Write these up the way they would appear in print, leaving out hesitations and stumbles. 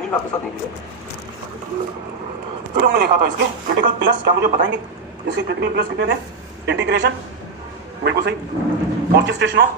Detail आपके साथ देख लिया। फिर हमने देखा था इसके क्रिटिकल पिलर्स, क्या मुझे बताएंगे इसके क्रिटिकल पिलर्स कितने थे? इंटीग्रेशन, बिल्कुल सही, ऑर्केस्ट्रेशन और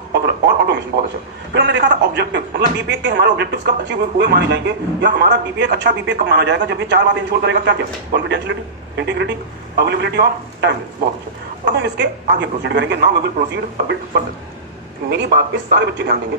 ऑटोमेशन, बहुत अच्छा। फिर हमने देखा था ऑब्जेक्टिव, मतलब बीपीए के हमारे ऑब्जेक्टिव्स कब अचीव हुए माने जाएंगे, या हमारा बीपीए अच्छा बीपीए कब माना जाएगा, जब ये चार बातें इंश्योर करेगा। क्या क्या? कॉन्फिडेंशियलिटी, इंटीग्रिटी, अवेलेबिलिटी और टाइमलेस, बहुत अच्छा। अब हम इसके आगे प्रोसीड करेंगे। Now we will proceed a bit further. मेरी बात पे सारे बच्चे ध्यान देंगे।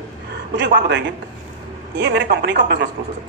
मुझे एक बात बताएंगे, ये मेरे कंपनी का बिजनेस प्रोसेस है।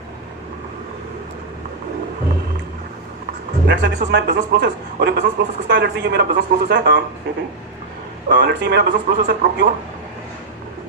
Let's say this is my business process, और ये बिजनेस प्रोसेस किसका है? लेट्स से ये मेरा बिजनेस प्रोसेस है, लेट्स से मेरा बिजनेस प्रोसेस है प्रोक्योर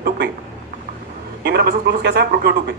टू पे। ये मेरा बिजनेस प्रोसेस कैसा है? प्रोक्योर टू पे,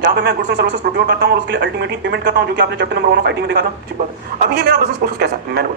जहां पे मैं गुड्स एंड सर्विसेज प्रोक्योर करता हूं और उसके लिए अल्टीमेटली पेमेंट करता हूं, जो कि आपने चैप्टर नंबर 1 ऑफ आईटी में देखा था। ठीक बात है। अब ये मेरा बिजनेस प्रोसेस कैसा है? मैनुअल।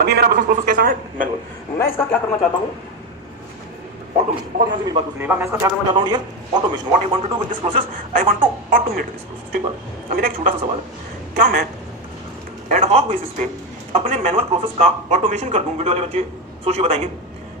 अभी मेरा बिजनेस प्रोसेस कैसा है? मैनुअल। मैं इसका क्या करना चाहता हूं? ऑटोमेशन। बहुत ध्यान से मेरी बात को सुनिएगा। मैं इसका क्या करना चाहता हूं dear? Automation. What I want to do with this process? I want to automate this process. ठीक बात। अब मेरा एक छोटा सा सवाल है, क्या मैं एड हॉक बेसिस पे अपने मैनुअल प्रोसेस का ऑटोमेशन कर दूं? वीडियो वाले बच्चे सोच के बताएंगे,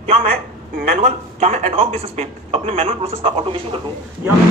क्या मैं एड हॉक बेसिस पे अपने मैनुअल प्रोसेस का ऑटोमेशन कर दूं, या मैं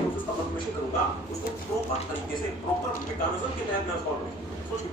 प्रोसेस का ऑटोमेशन करूंगा उसको प्रॉपर तरीके से, प्रॉपर मैकेनिज्म के तहत मैं उसका ऑटोमेशन। सोच के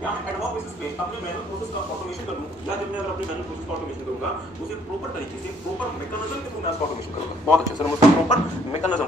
क्या मैं एड हॉक बेसिस पे अपने मैनुअल प्रोसेस का ऑटोमेशन कर दूं, या जब मैं अगर अपने मैनुअल प्रोसेस का ऑटोमेशन करूंगा उसे प्रॉपर तरीके से, प्रॉपर मैकेनिज्म के थ्रू मैं उसका ऑटोमेशन करूंगा। बहुत अच्छे सर, हम उसका प्रॉपर मैकेनिज्म,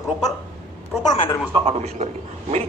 प्रॉपर मैनर में उसका ऑटोमेशन करेंगे। मेरी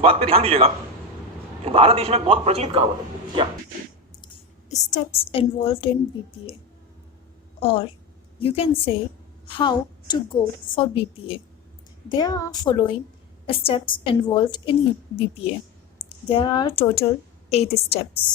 बात पे ध्यान दीजिएगा। भारत देश में बहुत प्रचलित कहावत है, क्या? Steps involved in BPA, or you can say how to go for BPA. There are following steps involved in BPA. There are total 8 steps.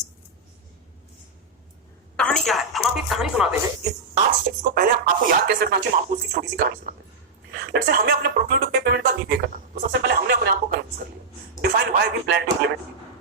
कहानी क्या है? हम आपको एक कहानी सुनाते हैं। इस 8 स्टेप्स को पहले आपको याद कैसे रखना चाहिए, हम आपको उसकी छोटी सी कहानी सुनाते हैं। लेट्स से हमें अपने प्रोक्योर टू पे पेमेंट का बीपीए करना, तो सबसे पहले हमने अपने आप को कन्विंस कर लिया, define why we plan to implement.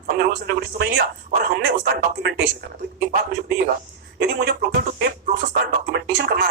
हमने रूल्स एंड रेगुलेशन समझ लिया और हमने उसका डॉक्यूमेंटेशन करना। तो एक बात मुझे बताइएगा, यदि मुझे प्रोक्योर टू पे प्रोसेस का डॉक्यूमेंटेशन करना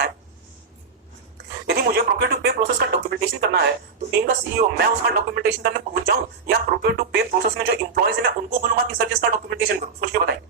है, तो टीम का सीईओ मैं उसका डॉक्यूमेंटेशन करने पहुंच जाऊं, या प्रोक्योर टू पे प्रोसेस में जो एम्प्लॉइज है मैं उनको बोलूंगा कि सर जिसका डॉक्यूमेंटेशन करो? सोच के बताइए।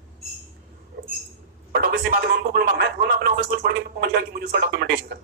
बट ऑब्वियसली बात है, मैं उनको बोलूंगा, मैं थोड़ा अपने ऑफिस को छोड़ के पहुंच गया कि मुझे उसका डॉक्यूमेंटेशन करना।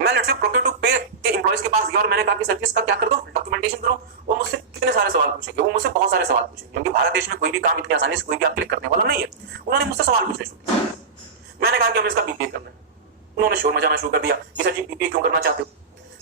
मैं लेट्स से प्रोक्योर टू पे के एम्प्लॉइज के पास गया और मैंने कहा कि सर इसका क्या कर दो, डॉक्यूमेंटेशन करो। वो मुझसे कितने सारे सवाल पूछेंगे? वो मुझसे बहुत सारे सवाल पूछेंगे, क्योंकि भारत देश में कोई भी काम इतनी आसानी से कोई भी आप क्लिक करने वाला नहीं है। उन्होंने मुझसे सवाल पूछने शुरू किए। मैंने कहा कि हमें इसका बीपीए करना है। उन्होंने शोर मचाना शुरू कर दिया कि सर जी बीपीए क्यों करना चाहते हो?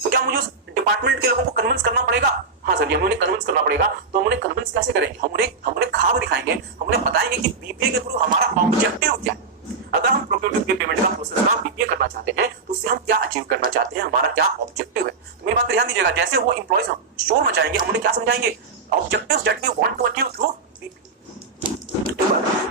तो क्या मुझे उस डिपार्टमेंट के लोगों को कन्विंस करना पड़ेगा? हाँ सर जी, हमें उन्हें कन्विंस करना पड़ेगा। तो हम उन्हें कन्विंस कैसे करेंगे? हम उन्हें खाब दिखाएंगे, हम उन्हें बताएंगे कि बीपीए के थ्रू हमारा ऑब्जेक्टिव क्या है। अगर हम प्रोक्योर टू पे पेमेंट का प्रोसेस का बीपीए करना चाहते हैं तो उससे हम क्या अचीव करना चाहते हैं, हमारा क्या ऑब्जेक्टिव है। तो मेरी बात पे ध्यान दीजिएगा। जैसे वो एम्प्लॉइज हम शोर मचाएंगे, हम उन्हें क्या समझाएंगे? Objectives that we want to achieve through BPA.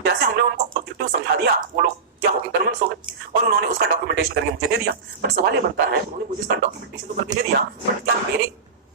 जैसे हमने उनको ऑब्जेक्टिव समझा दिया, वो लोग क्या हो गए? कन्विंस हो गए, और उन्होंने उसका डॉक्यूमेंटेशन करके मुझे दे दिया। बट सवाल ये बनता है, उन्होंने मुझे इसका डॉक्यूमेंटेशन तो करके दे दिया, बट क्या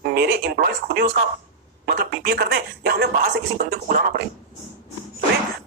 मेरे एम्प्लॉइज खुद ही उसका मतलब बीपीए कर दें, या हमें बाहर से किसी बंदे को बुलाना पड़ेगा?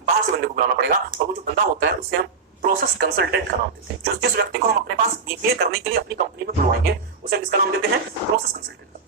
बाहर से बंदे को बुलाना पड़ेगा, और वो जो बंदा होता है उससे हम प्रोसेस कंसल्टेंट का नाम देते हैं। जिस व्यक्ति को हम अपने पास बीपीए करने के लिए अपनी कंपनी में बुलवाएंगे उसे किसका नाम देते हैं? प्रोसेस कंसल्टेंट का।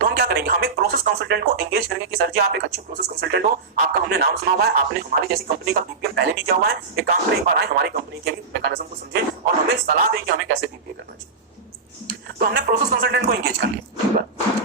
तो हम क्या करेंगे? हम एक प्रोसेस कंसल्टेंट को एंगेज करेंगे कि सर जी आप एक अच्छे प्रोसेस कंसल्टेंट हो, आपका हमने नाम सुना हुआ है, आपने हमारी जैसी कंपनी का बीपीए पहले भी किया हुआ है, एक काम करें, एक बार आए हमारी कंपनी के भी मैकेनिज्म को समझें और हमें सलाह दें कि हमें कैसे बीपीए करना चाहिए। तो हमने प्रोसेस कंसल्टेंट को एंगेज कर लिया।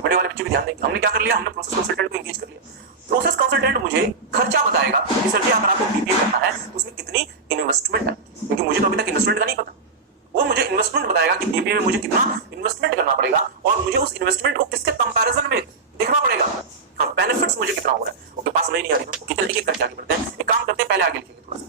बड़े वाले बच्चे भी ध्यान देंगे, हमने क्या कर लिया? हमने प्रोसेस कंसल्टेंट को एंगेज कर लिया। प्रोसेस कंसल्टेंट मुझे खर्चा बताएगा कि सर जी अगर आपको बीपीए करना है तो उसमें कितनी इन्वेस्टमेंट है, क्योंकि मुझे तो अभी तक इन्वेस्टमेंट का नहीं पता। वो मुझे इन्वेस्टमेंट बताएगा कि बीपीए में मुझे कितना इन्वेस्टमेंट करना पड़ेगा, और मुझे उस इन्वेस्टमेंट को किसके कंपैरिजन में देखना पड़ेगा। हाँ, बेनिफिट्स मुझे कितना हो रहा है। ओके, पास नहीं आ रही ना? ओके, चलिए करके आगे बढ़ते हैं। एक काम करते हैं, पहले आगे लिखेंगे थोड़ा सा।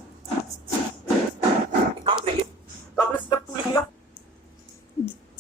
एक काम करिए, तो आपने स्टेप 2 लिख लिया।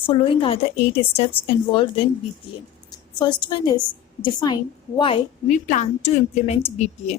Following are the 8 steps involved in BPA. First one is define why we plan to implement BPA.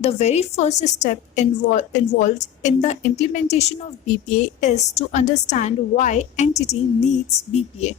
The very first step involved in the implementation of BPA is to understand why entity needs BPA.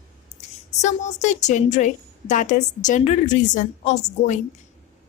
Some of the general reason of going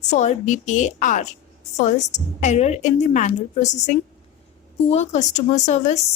for BPA are: first, error in the manual processing, poor customer service,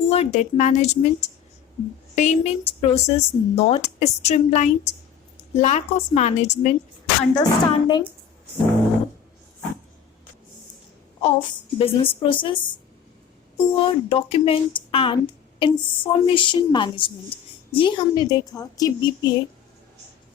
poor debt management, payment process not streamlined, lack of management understanding of business process, poor document and information management. ये हमने देखा कि BPA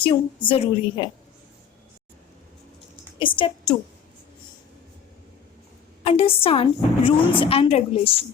क्यों ज़रूरी है। Step 2, understand rules and regulation.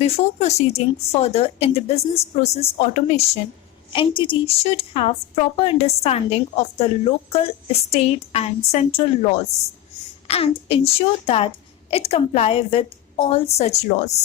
Before proceeding further in the business process automation, entity should have proper understanding of the local, state and central laws and ensure that it comply with all such laws.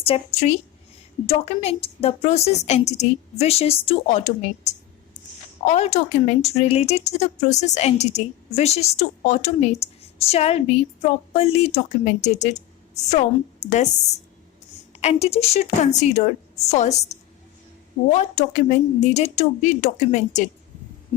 Step 3, document the process entity wishes to automate. All documents related to the process entity wishes to automate shall be properly documented. From this, entity should consider first what document needed to be documented,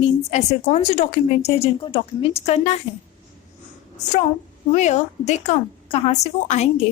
means ऐसे कौन से document है जिनको document करना है। From where they come, कहाँ से वो आएंगे।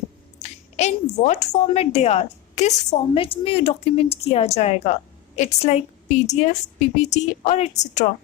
In what format they are, किस फॉर्मेट में डॉक्यूमेंट किया जाएगा। It's like PDF, PPT और etc.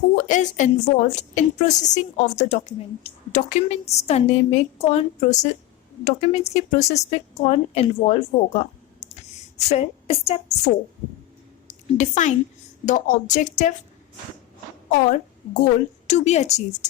Who is involved in processing of the document, documents करने में कौन डॉक्यूमेंट्स की प्रोसेस पे कौन इन्वॉल्व होगा। फिर स्टेप 4, डिफाइन द ऑब्जेक्टिव और goal to be achieved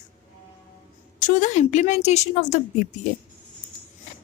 through the implementation of the BPA.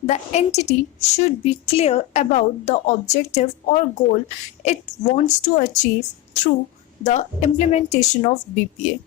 The entity should be clear about the objective or goal it wants to achieve through the implementation of BPA.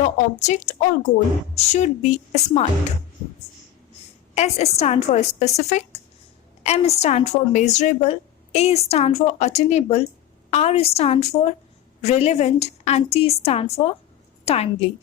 The object or goal should be SMART. S stand for specific, M stand for measurable, A stand for attainable, R stand for relevant and T stand for timely.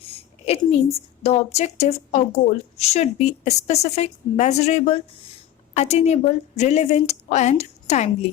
It means the objective or goal should be specific, measurable, attainable, relevant and timely.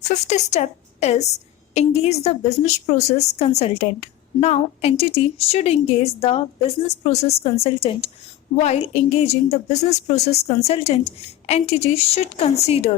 Fifth step is engage the business process consultant. Now entity should engage the business process consultant. While engaging the business process consultant, entity should consider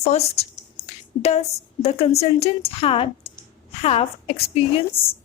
first, does the consultant have experience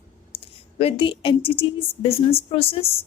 with the entity's business process?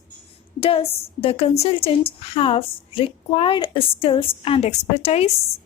Does the consultant have required skills and expertise?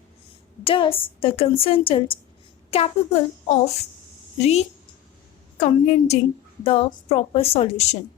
Does the consultant capable of recommending the proper solution?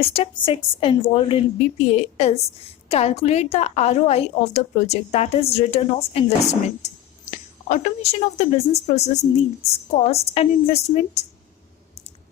Step 6 involved in BPA is calculate the ROI of the project, that is return of investment. Automation of the business process needs cost and investment.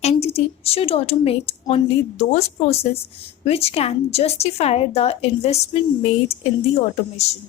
Entity should automate only those processes which can justify the investment made in the automation.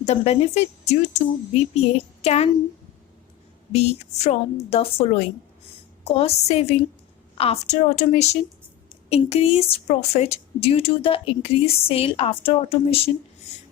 The benefit due to BPA can be from the following: cost saving after automation, increased profit due to the increased sale after automation,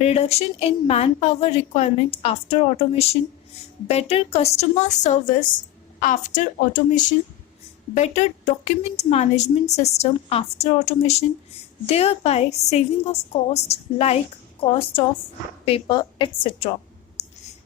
reduction in manpower requirement after automation, better customer service after automation, better document management system after automation, thereby saving of cost like cost of paper, etc.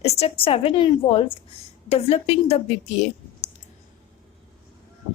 Step 7 involved developing the BPA.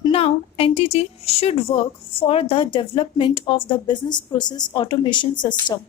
Now, entity should work for the development of the business process automation system.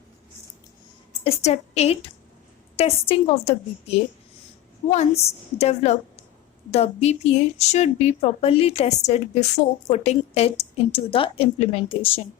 Step 8, testing of the BPA. Once developed, the BPA should be properly tested before putting it into the implementation.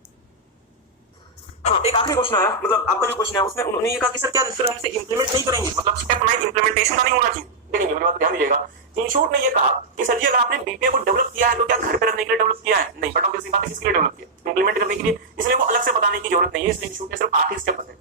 हाँ, एक आखिरी question आया, मतलब आपका जो question है उसमें उन्होंने ये कहा कि सर क्या फिर हम इसे इंप्लीमेंट नहीं करेंगे, मतलब स्टेप 9 इंप्लीमेंटेशन का नहीं होना चाहिए। देखेंगे मेरी बात ध्यान दीजिएगा। इन शॉर्ट ने ये कहा कि सर जी अगर आपने बीपीए को डेवलप किया है तो क्या घर पे रखने के लिए डेवलप किया है? नहीं, बट ऑब्वियसली बात है किसके लिए डेवलप किया? इंप्लीमेंट करने के लिए, इसलिए वो अलग से बताने की जरूरत नहीं है। इसलिए इन शॉर्ट ने सिर्फ 8 ही स्टेप बताए।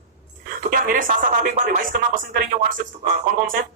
तो क्या मेरे साथ साथ आप एक बार रिवाइज करना पसंद करेंगे? व्हाट्सएप कौन कौन से हैं?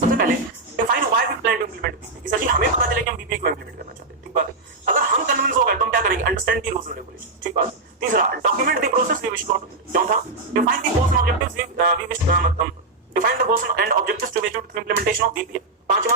सबसे पहले define why we plan to implement BPA. Sir जी हमें पता चले कि हम बीपीए को इंप्लीमेंट करना चाहते हैं, ठीक बात है। अगर हम कन्विंस हो गए तो हम क्या करेंगे? Understand the rules and regulation, ठीक बात है। तीसरा, document the process we wish to automate. चौथा, define the goals and objectives we wish define the goals and objectives to be achieved through implementation of BPA. पांचवा,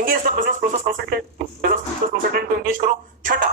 engage the business process consultant to engage करो। छठा,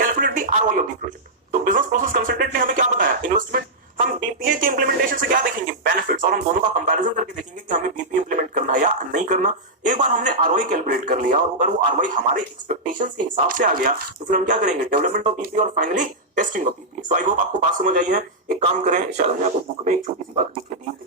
calculate the ROI of the project। तो business process consultant ने हमें क्या बताया? Investment हम BPA के इंप्लीमेंटेशन से क्या देखेंगे, बेनिफिट्स, और हम दोनों का कंपैरिजन करके देखेंगे कि हमें बीपीए इंप्लीमेंट करना या नहीं करना। एक बार हमने आरओआई कैलकुलेट कर लिया और अगर वो आरओआई हमारे एक्सपेक्टेशंस के हिसाब से आ गया तो फिर हम क्या करेंगे, डेवलपमेंट ऑफ बीपीए और finally testing of BPA. So I hope आपको बात समझ आई है। एक काम करें, शायद हमने आपको बुक में एक छोटी सी बात लिख के दी थी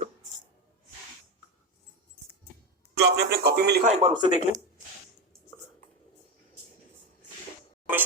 जो आपने अपने कॉपी में लिखा, एक बार उसे देख लें।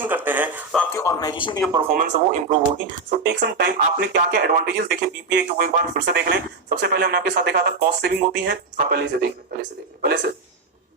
करते हैं तो आपकी ऑर्गेनाइजेशन की जो परफॉर्मेंस है वो इंप्रूव होगी। So take some time. आपने क्या क्या एडवांटेजेस देखे बीपीए के, वो एक बार फिर से देख लें। सबसे पहले हमने आपके साथ देखा था कॉस्ट सेविंग होती है। हाँ, पहले इसे देख लें,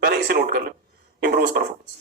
पहले इसे नोट कर लें, इंप्रूव्स परफॉर्मेंस।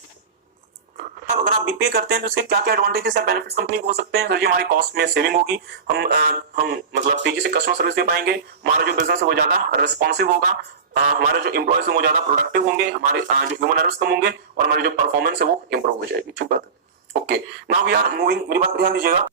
अब अगर आप बीपीए करते हैं तो इसके क्या क्या एडवांटेजेस या बेनिफिट्स कंपनी को हो सकते हैं। सर जी, हमारी कॉस्ट में सेविंग होगी, हम मतलब तेजी से कस्टमर सर्विस दे पाएंगे, हमारा जो बिजनेस है वो ज्यादा रिस्पॉन्सिव होगा, हमारे जो एम्प्लॉयज हैं वो ज्यादा प्रोडक्टिव होंगे, हमारे जो ह्यूमन एरर्स कम होंगे और हमारी जो परफॉर्मेंस है वो इंप्रूव हो जाएगी। ठीक बात है। Okay, now we are moving. मेरी बात पर ध्यान दीजिएगा।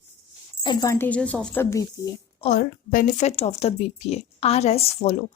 Advantages of the BPA or benefit of the BPA are as follow.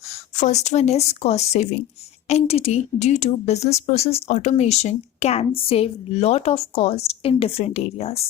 First one is cost saving. Entity due to business process automation can save lot of cost in different areas.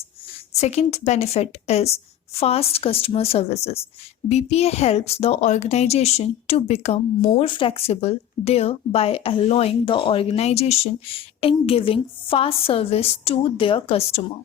Second benefit is fast customer services. BPA helps the organization to become more flexible, thereby allowing the organization in giving fast service to their customer.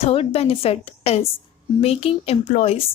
Third benefit is making employees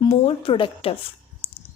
more productive.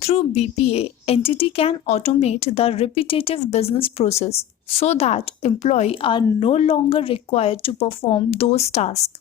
Through BPA, entity can automate the repetitive business process so that employees are no longer required to perform those tasks.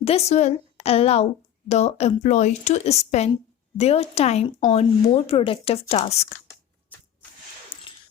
This will allow the employee to spend their time on more productive tasks.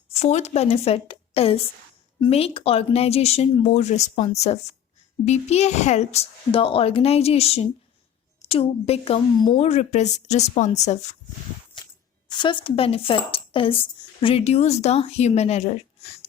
Fourth benefit is make organization more responsive. BPA helps the organization to become more responsive. Fifth benefit is reduce the human error.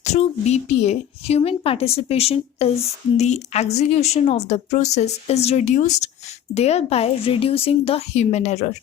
Through BPA, human participation in the execution of the process is reduced, thereby reducing the human error.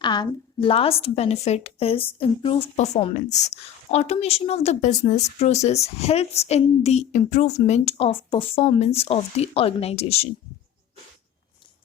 And last benefit is improved performance. Automation of the business process helps in the improvement of performance of the organization.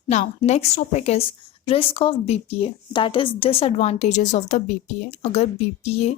Now, next topic is risk of BPA, that is disadvantages of the BPA. अगर BPA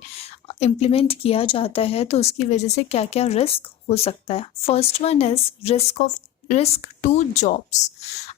implement किया जाता है तो उसकी वजह से क्या क्या risk हो सकता है. First one is risk to jobs.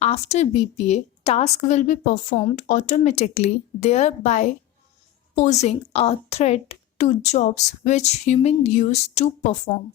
After BPA, task will be performed automatically, thereby posing a threat to jobs which humans used to perform.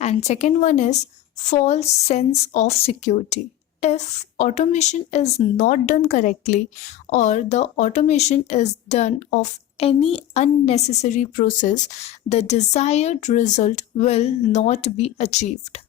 And second one is false sense of security. If automation is not done correctly or the automation is done of any unnecessary process, the desired result will not be achieved.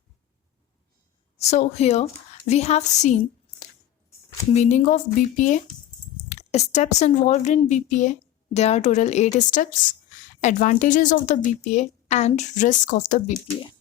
So here we have seen meaning of BPA, steps involved in BPA. There are total 8 steps, advantages of the BPA and risk of the BPA.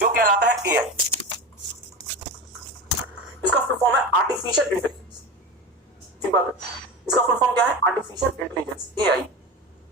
जो कहलाता है AI, इसका full form है artificial intelligence. ठीक बात है। इसका full form क्या है, आर्टिफिशियल इंटेलिजेंस, AI।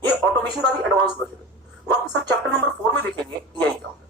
ये ऑटोमेशन का भी एडवांस वर्जन है। हम आपके साथ चैप्टर नंबर 4 में देखेंगे AI क्या होता है।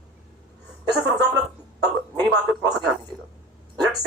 जैसे फॉर एग्जांपल, अब मेरी बात पे थोड़ा सा ध्यान दीजिएगा। लेट्स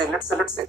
से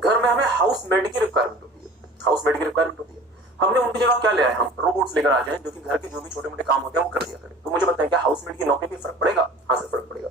घर में हमें हाउस मेड की रिक्वायरमेंट होती है, हाउस मेड की रिक्वायरमेंट होती है। हमने उनकी जगह क्या ले आए, हम रोबोट्स लेकर आ जाए जो कि घर के जो भी छोटे मोटे काम होते हैं वो कर दिया करें। तो मुझे बताएं क्या हाउस मेड की नौकरी पे फर्क पड़ेगा? हाँ सर, फर्क पड़ेगा।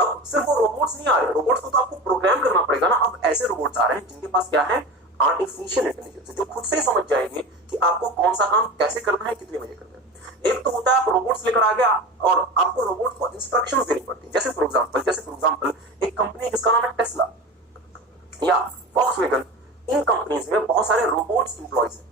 अब सिर्फ वो रोबोट्स नहीं आ रहे, रोबोट्स को तो आपको प्रोग्राम करना पड़ेगा ना। अब ऐसे रोबोट्स आ रहे हैं जिनके पास क्या है, आर्टिफिशियल इंटेलिजेंस, जो खुद से ही समझ जाएंगे कि आपको कौन सा काम कैसे करना है, कितने बजे करना है। एक तो होता है आप रोबोट्स लेकर आ गया और आपको रोबोट्स को इंस्ट्रक्शंस देनी पड़ती है। जैसे फॉर एग्जांपल एक कंपनी है जिसका नाम है टेस्ला या वॉक्सवैगन, इन कंपनीज में बहुत सारे रोबोट्स एम्प्लॉयज हैं,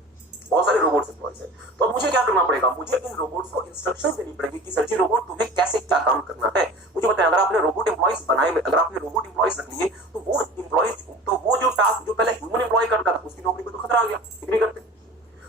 तो अब मुझे क्या करना पड़ेगा, मुझे इन रोबोट्स को इंस्ट्रक्शंस देनी पड़ेगी कि सर जी रोबोट तुम्हें कैसे क्या काम करना है। मुझे बताएं, अगर आपने रोबोट एम्प्लॉयज बनाए, अगर आपने रोबोट एम्प्लॉयज रख लिए तो वो जो टास्क जो पहले ह्यूमन एम्प्लॉय करता था उसकी नौकरी को तो खतरा आ गया, नहीं करते।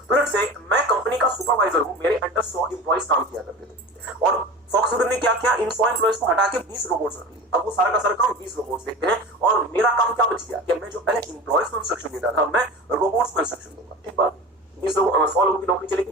तो लेट्स से मैं कंपनी का सुपरवाइजर हूं, मेरे अंडर 100 एम्प्लॉयज काम किया करते थे और फॉक्सवैगन ने क्या किया, इन 100 एम्प्लॉयज को हटा के 20 रोबोट्स रख लिए। अब वो सारा का सारा काम 20 रोबोट्स देखते हैं और मेरा काम क्या बच गया कि मैं जो पहले एम्प्लॉयज को इंस्ट्रक्शन देता था मैं रोबोट्स को इंस्ट्रक्शन दूंगा। ठीक बात, 20 लोग 100 लोगों की नौकरी चलेगी,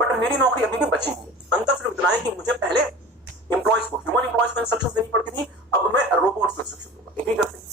बट मेरी नौकरी अभी भी बची हुई है। अंतर सिर्फ इतना है कि मुझे पहले एम्प्लॉयज को, ह्यूमन एम्प्लॉयज को इंस्ट्रक्शंस देनी पड़ती थी, अब मैं रोबोट्स को इंस्ट्रक्शन दूंगा। एग्री करते हैं।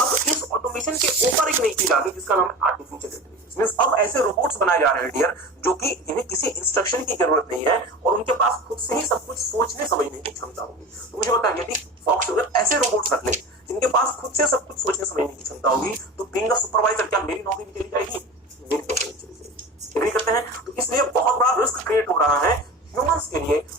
अब इस ऑटोमेशन के ऊपर एक नई चीज आ गई जिसका नाम है आर्टिफिशियल इंटेलिजेंस। मींस अब ऐसे रोबोट्स बनाए जा रहे हैं डियर, जो कि इन्हें किसी इंस्ट्रक्शन की जरूरत नहीं है और उनके पास खुद से ही सब कुछ सोचने समझने की क्षमता होगी। तो मुझे बताइए यदि फॉक्स अगर ऐसे रोबोट्स रख ले जिनके पास खुद से सब कुछ सोचने समझने की क्षमता होगी, तो बीइंग अ सुपरवाइजर क्या मेरी नौकरी भी चली जाएगी? मेरी नौकरी चली जाएगी। एग्री करते हैं? तो इसलिए बहुत बड़ा रिस्क क्रिएट हो रहा है ह्यूमंस के लिए,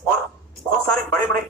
और बहुत सारे बड़े बड़े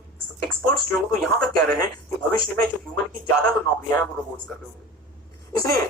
एक्सपर्ट्स जो तो यहां तक कह रहे हैं कि भविष्य में जो ह्यूमन की ज्यादातर नौकरियां हैं वो रोबोट्स कर रहे होंगे। इसलिए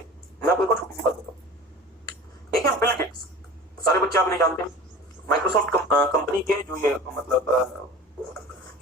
मैं आपको एक छोटी सी बात बताऊं, एक है बिल गेट्स, सारे बच्चे आप नहीं जानते हैं, माइक्रोसॉफ्ट कंपनी के जो ये मतलब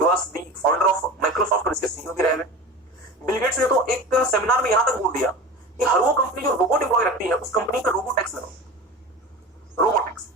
he was the founder of Microsoft और इसके सीईओ भी रहे हैं। बिल गेट्स ने तो एक सेमिनार में यहां तक बोल दिया कि हर वो कंपनी जो रोबोट एम्प्लॉय रखती है उस कंपनी का रोबो टैक्स लगाओ, रोबो टैक्स।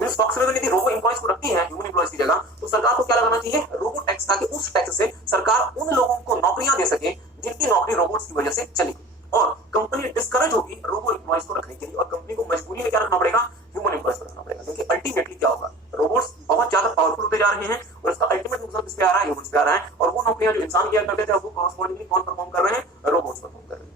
मींस सॉफ्टवेयर यदि रोबो एम्प्लॉयज को रखती है ह्यूमन एम्प्लॉयज की जगह, तो सरकार को क्या लगाना चाहिए? रोबो टैक्स, ताकि उस टैक्स से सरकार उन लोगों को नौकरियां दे सके जिनकी नौकरी रोबोट्स की वजह से चली, और कंपनी डिस्करेज होगी रोबो एम्प्लॉयज को रखने के लिए, और कंपनी को मजबूरी में क्या रखना पड़ेगा? ह्यूमन एम्प्लॉयज को रखना पड़ेगा। क्योंकि अल्टीमेटली क्या होगा, रोबोट्स बहुत ज्यादा पावरफुल होते जा रहे हैं और इसका अल्टीमेट नुकसान किस पे आ रहा है? ह्यूमंस पे आ रहा है, और वो नौकरियां जो इंसान किया करते थे वो कॉरस्पॉन्डिंगली कौन परफॉर्म कर रहे हैं? रोबोट्स परफॉर्म कर रहे हैं।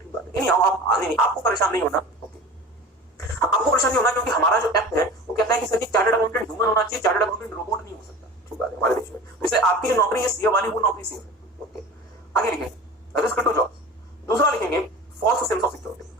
ठीक बात है, नहीं आपको परेशान नहीं होना, ओके, आपको परेशानी होना, क्योंकि हमारा जो एक्ट है वो कहता है कि सर चार्टर्ड अकाउंटेंट ह्यूमन होना चाहिए, चार्टर्ड अकाउंटेंट रोबोट नहीं हो सकता। ठीक बात है, हमारे देश में इसलिए आपकी जो नौकरी है सीए वाली, वो नौकरी सेफ है। ओके, आगे लिखेंगे रिस्क टू जॉब्स। दूसरा लिखेंगे false sense of security.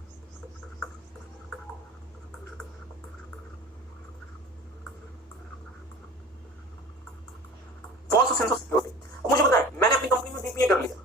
False sense of security. अब मुझे बताएं, मैंने अपनी कंपनी में बीपीए कर लिया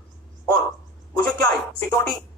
और मुझे क्या आई? सिक्योरिटी,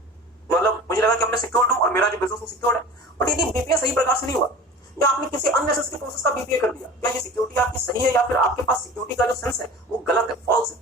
मतलब मुझे लगा कि मैं सिक्योर्ड हूं और मेरा जो बिजनेस वो सिक्योर्ड है, बट यदि बीपीए सही प्रकार से नहीं हुआ या आपने किसी अननेसेसरी प्रोसेस का बीपीए कर दिया, क्या ये सिक्योरिटी आपकी सही है या फिर आपके पास सिक्योरिटी का जो सेंस है वो गलत है, फॉल्स है?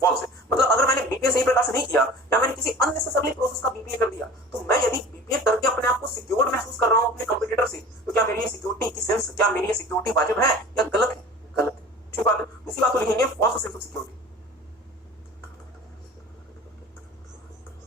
फॉल्स है। मतलब अगर मैंने बीपीए सही प्रकार से नहीं किया या मैंने किसी अननेसेसरी प्रोसेस का बीपीए कर दिया, तो मैं यदि बीपीए करके अपने आप को सिक्योर्ड महसूस कर रहा हूं अपने कंपटीटर से, तो क्या मेरी सिक्योरिटी की सेंस, क्या मेरी सिक्योरिटी वाजिब है या गलत है? गलत है। ठीक बात है, इसी बात को लिखेंगे false sense of security.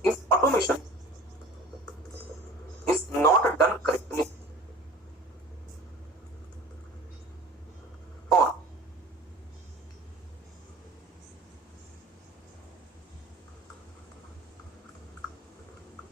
If automation is not done correctly or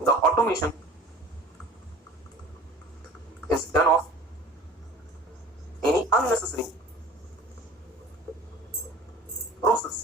the automation is done of any unnecessary process,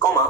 comma,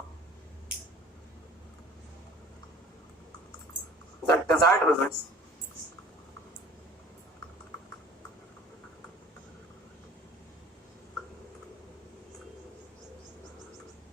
the desired results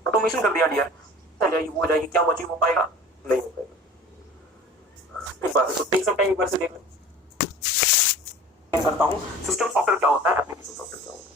automation कर दिया डियर, जाएगी वो हो जाएगी, क्या वो अचीव हो पाएगा? नहीं हो पाएगा। ठीक बात है, तो टेक सम टाइम एक बार से देख लें। करता हूं सिस्टम सॉफ्टवेयर क्या होता है, एप्लीकेशन सॉफ्टवेयर क्या होता है।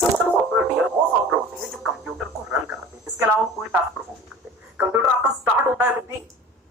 सिस्टम सॉफ्टवेयर डियर वो सॉफ्टवेयर होते हैं जो कंप्यूटर को रन कराते हैं, इसके अलावा कोई टास्क परफॉर्म नहीं करते। कंप्यूटर आपका स्टार्ट होता है with the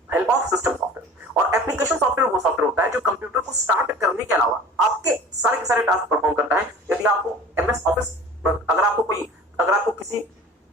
help of system software, और एप्लीकेशन सॉफ्टवेयर वो सॉफ्टवेयर होता है जो कंप्यूटर को स्टार्ट करने के अलावा आपके सारे के सारे टास्क परफॉर्म करता है। यदि आपको एमएस ऑफिस, अगर आपको किसी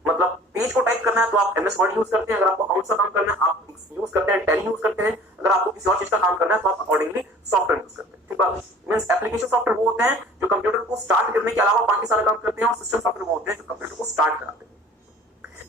मतलब पेज को टाइप करना है तो आप एमएस वर्ड यूज करते हैं, अगर आपको अकाउंट्स का काम करना है आप यूज करते हैं टैली यूज करते हैं, अगर आपको किसी और चीज का काम करना है तो आप अकॉर्डिंगली सॉफ्टवेयर यूज करते हैं। ठीक बात, मींस एप्लीकेशन सॉफ्टवेयर वो होते हैं जो कंप्यूटर को स्टार्ट करने के अलावा बाकी सारे काम करते हैं, और सिस्टम सॉफ्टवेयर वो होते हैं जो कंप्यूटर को स्टार्ट कराते हैं।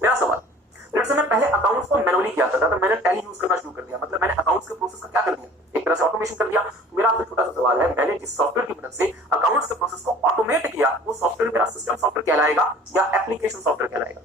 मेरा सवाल, लेट्स से मैं पहले अकाउंट्स को मैनुअली किया करता था, मैंने टैली यूज करना शुरू कर दिया, मतलब मैंने अकाउंट्स के प्रोसेस का क्या कर दिया, एक तरह से ऑटोमेशन कर दिया। मेरा आपसे छोटा सा सवाल है, मैंने जिस सॉफ्टवेयर की मदद से अकाउंट्स के प्रोसेस को ऑटोमेट किया वो सॉफ्टवेयर मेरा सिस्टम सॉफ्टवेयर कहलाएगा या एप्लीकेशन सॉफ्टवेयर कहलाएगा?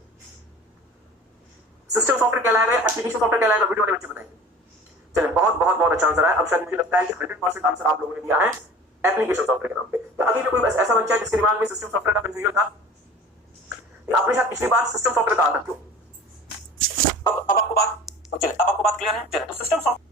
सिस्टम सॉफ्टवेयर कहलाएगा या एप्लीकेशन सॉफ्टवेयर कहलाएगा? वीडियो वाले बच्चे बताएंगे। चलिए, बहुत बहुत बहुत अच्छा आंसर है। अब शायद मुझे लगता है कि 100% आंसर आप लोगों ने दिया है एप्लीकेशन सॉफ्टवेयर के नाम पे। तो अभी भी कोई ऐसा बच्चा है जिसके दिमाग में सिस्टम सॉफ्टवेयर का कंफ्यूजन था? आपने शायद पिछली बार सिस्टम सॉफ्टवेयर कहा था, क्यों? अब आपको बात क्लियर है? चलिए, तो system software.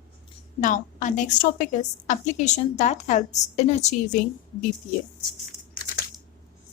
Now, our next topic is application that helps in achieving BPA.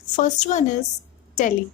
First one is Tally.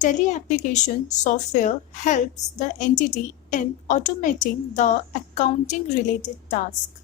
Tally application software helps the entity in automating the accounting related task.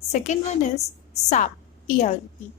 Second one is SAP ERP.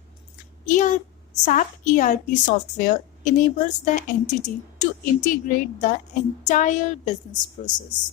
SAP ERP software enables the entity to integrate the entire business process.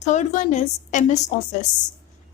Third one is MS Office.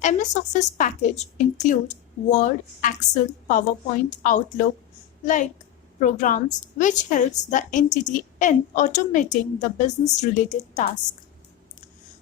MS Office package include Word, Excel, PowerPoint, Outlook like programs which helps the entity in automating the business related task.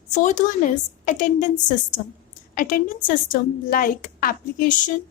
Fourth one is attendance system. Attendance system like application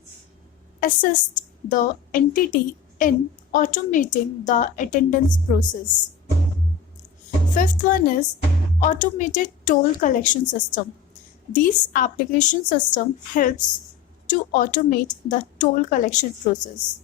assist the entity in automating the attendance process. Fifth one is automated toll collection system. This application system helps to automate the toll collection process.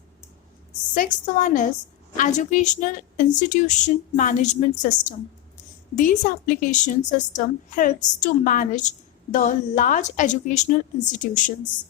Sixth one is educational institution management system. This application system helps to manage the large educational institutions.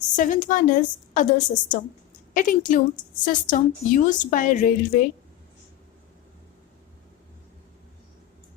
Seventh one is other system. It includes system used by railway,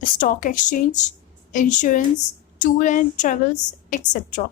stock exchange, insurance, tour and travels, etc.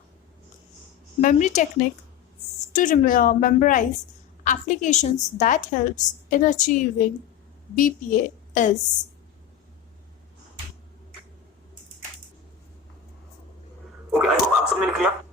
Memory technique to memorize applications that helps in achieving BPA is okay, I hope आप सबने लिख लिया।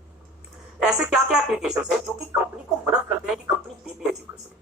ऐसे क्या क्या applications हैं जो कि कंपनी को मदद करते हैं कि कंपनी बीपीए अचीव कर सके।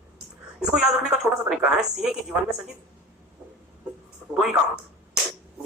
इसको याद रखने का छोटा सा तरीका है, सीए के जीवन में संजीव दो ही काम होते हैं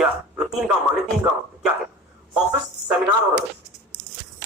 या तीन काम, मान ले तीन काम होते हैं। क्या क्या? ऑफिस, सेमिनार और अदर्स।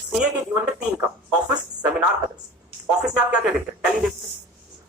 सीए के जीवन में तीन काम, ऑफिस, सेमिनार, अदर्स। ऑफिस में आप क्या क्या देखते हैं? टैली देखते हैं,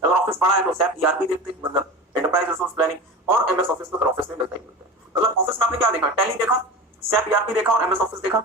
अगर ऑफिस बड़ा है तो सैप ईआरपी देखते हैं, मतलब एंटरप्राइज रिसोर्स प्लानिंग, और एमएस ऑफिस तो हर ऑफिस में मिलता ही मिलता है। मतलब ऑफिस में आपने क्या देखा? टैली देखा, सैप ईआरपी देखा और एमएस ऑफिस देखा।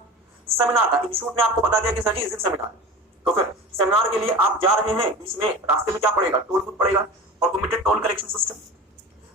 सेमिनार का इंस्टीट्यूट ने आपको बता दिया कि सर जी इस दिन सेमिनार है, तो फिर सेमिनार के लिए आप जा रहे हैं, बीच में रास्ते में क्या पड़ेगा? टोल बूथ पड़ेगा, automated toll collection system.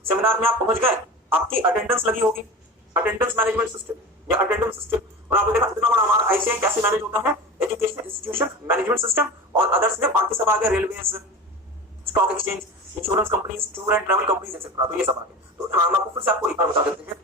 Seminar में आप पहुंच गए, आपकी अटेंडेंस लगी होगी, अटेंडेंस मैनेजमेंट सिस्टम या अटेंडेंस सिस्टम। और आपने देखा इतना बड़ा हमारा आईसीआई कैसे मैनेज होता है, एजुकेशनल इंस्टीट्यूशन मैनेजमेंट सिस्टम। और अदर्स में बाकी सब आ गया, railway, stock exchange, insurance companies, tour and travel companies etcetera. तो ये सब आ गया। तो हम आपको फिर से आपको एक बार बता देते हैं,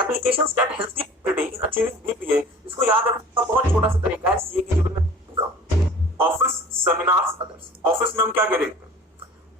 applications that help the everyday in achieving BPA. इसको याद रखने का बहुत छोटा सा तरीका है, सीए के जीवन में का ऑफिस, सेमिनार्स, अदर्स। ऑफिस में हम क्या क्या देखते हैं?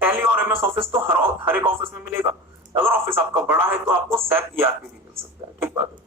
टैली और एमएस ऑफिस तो हर एक ऑफिस में मिलेगा। अगर ऑफिस आपका बड़ा है तो आपको सैप ईआरपी भी मिल सकता है, ठीक बात है।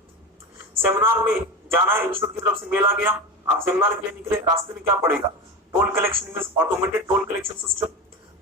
सेमिनार में जाना है, इंस्टीट्यूट की तरफ से मेल आ गया, आप सेमिनार के लिए निकले, रास्ते में क्या पड़ेगा? Toll collection means automated toll collection system.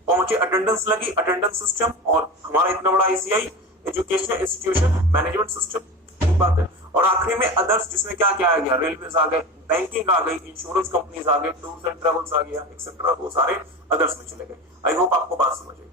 पहुंचे, अटेंडेंस लगी, अटेंडेंस सिस्टम। और हमारा इतना बड़ा ICI educational institution management system, ठीक बात है। और आखिरी में अदर्स, जिसमें क्या क्या आ गया? रेलवेज आ गए, बैंकिंग आ गई, इंश्योरेंस कंपनीज आ गए, टूर्स एंड ट्रैवल्स आ गया, एक्सेट्रा। वो सारे अदर्स में चले गए। आई होप आपको बात समझ आई,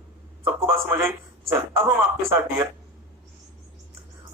सबको बात समझ आई। चल अब हम आपके साथ डियर,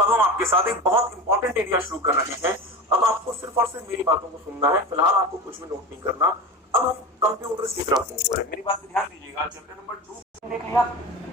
अब हम आपके साथ एक बहुत इंपॉर्टेंट एरिया शुरू कर रहे हैं। अब आपको सिर्फ और सिर्फ मेरी बातों को सुनना है, फिलहाल आपको कुछ भी नोट नहीं करना। अब हम कंप्यूटर्स की तरफ मूव हो रहे हैं, मेरी बात पे ध्यान दीजिएगा। चैप्टर नंबर 2 देख लिया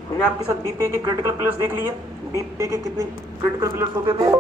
मैंने आपके साथ, बीपीए के क्रिटिकल पिलर्स देख लिए। बीपीए के कितने क्रिटिकल पिलर्स होते थे?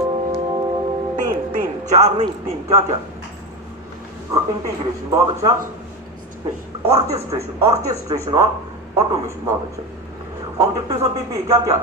तीन, चार नहीं, तीन। क्या क्या? इंटीग्रेशन, बहुत अच्छा। ऑर्केस्ट्रेशन और ऑटोमेशन, बहुत अच्छा। ऑब्जेक्टिव्स ऑफ बीपीए क्या क्या?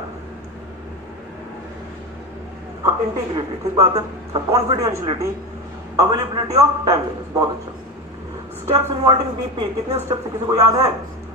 इंटीग्रिटी, ठीक बात है। कॉन्फिडेंशियलिटी, अवेलेबिलिटी और टाइमलीनेस, बहुत अच्छा। स्टेप्स इन्वॉल्विंग बीपीए, कितने स्टेप्स? किसी को याद है?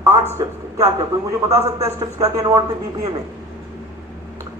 8 स्टेप्स। क्या क्या? कोई मुझे बता सकता है स्टेप्स क्या क्या इन्वॉल्व थे बीपीए में?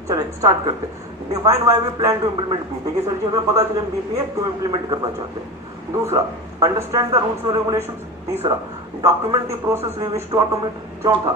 चलिए स्टार्ट करते हैं। Define why we plan to implement BPA, कि सर जी हमें पता चले बीपीए क्यों इंप्लीमेंट करना चाहते हैं। दूसरा, understand the rules and regulations. तीसरा, document the process we wish to automate. चौथा,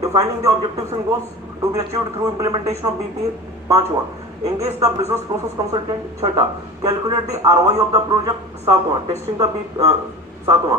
defining the objectives and goals to be achieved through implementation of BPA. पांचवा, engage the business process consultant। छठा, calculate the ROI of the project। सातवां, testing the सातवां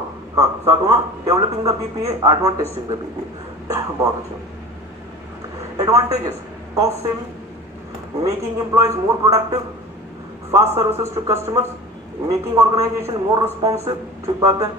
developing the BPA। आठवां, testing the BPA। बहुत अच्छा। Advantages, cost saving, making employees more productive, fast services to customers, making organization more responsive, ठीक बात है,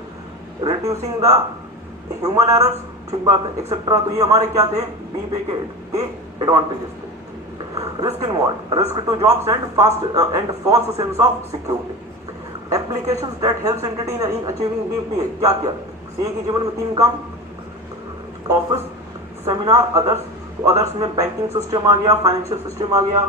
reducing the human errors, ठीक बात है, एक्सेट्रा। तो ये हमारे क्या थे? BPA के एडवांटेजेस थे। Risk involve, risk to jobs and fast and false sense of security. Applications that helps entity in achieving BPA, क्या क्या? सीए के जीवन में 3 काम, ऑफिस, सेमिनार, अदर्स। तो अदर्स में बैंकिंग सिस्टम आ गया, फाइनेंशियल सिस्टम आ गया,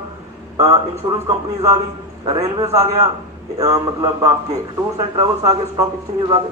इंश्योरेंस कंपनीज आ गई, रेलवेज आ गया, मतलब आपके टूर्स एंड ट्रेवल्स आ गए, स्टॉक एक्सचेंजेस आ गए।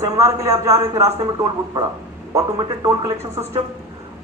सेमिनार के लिए आप जा रहे थे, रास्ते में टोल बूथ पड़ा, automated toll collection system.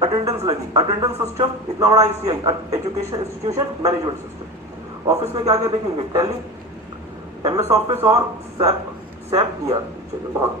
Attendance लगी, अटेंडेंस सिस्टम, इतना बड़ा ICI education institution management system. Office में क्या क्या देखेंगे? टैली, एमएस ऑफिस और सैप ईआरपी। चलिए बहुत।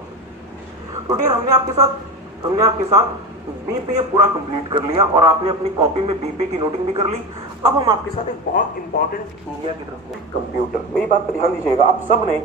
तो डियर, हमने आपके साथ हमने आपके साथ बीपीए पूरा कंप्लीट कर लिया और आपने अपनी कॉपी में बीपीए की नोटिंग भी कर ली। अब हम आपके साथ एक बहुत इंपॉर्टेंट एरिया की तरफ में, कंप्यूटर। मेरी बात पर ध्यान दीजिएगा, आप सब ने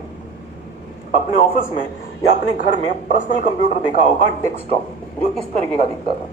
अपने ऑफिस में या अपने घर में पर्सनल कंप्यूटर देखा होगा, डेस्कटॉप, जो इस तरीके का दिखता था।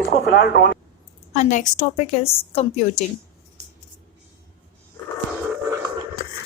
इसको फिलहाल draw Our next topic is computing.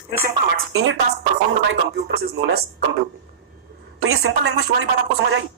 In simple words, any task performed by computers is known as computing. तो ये सिंपल लैंग्वेज वाली बात आपको समझ आई?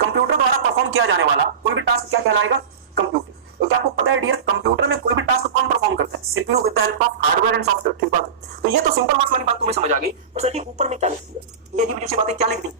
कंप्यूटर द्वारा परफॉर्म किया जाने वाला कोई भी टास्क क्या कहलाएगा? कंप्यूटिंग। तो क्या आपको पता है डियर, कंप्यूटर में कोई भी टास्क कौन परफॉर्म करता है? CPU with the help of hardware and software. ठीक बात है। तो ये तो सिंपल वर्ड्स वाली बात तुम्हें समझ आ गई। तो सर जी ऊपर में क्या लिख दिया? ये अजीब अजीब सी बातें क्या लिख दी?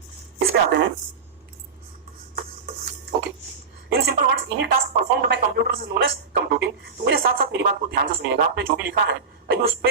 इस पे आते हैं। Okay, in simple words any task performed bye computers is known as computing. तो मेरे साथ साथ मेरी बात को ध्यान से सुनिएगा। आपने जो भी लिखा है अभी उस पे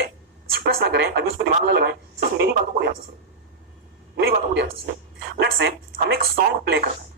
स्ट्रेस ना करें, अभी उस पे दिमाग ना लगाएं, सिर्फ मेरी बातों को ध्यान से सुनें, मेरी बातों को ध्यान से सुनें। लेट्स से हम एक सॉन्ग प्ले करना है,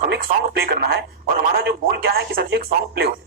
हमें एक सॉन्ग प्ले करना है और हमारा जो गोल क्या है कि सर जी एक सॉन्ग प्ले हो जाए।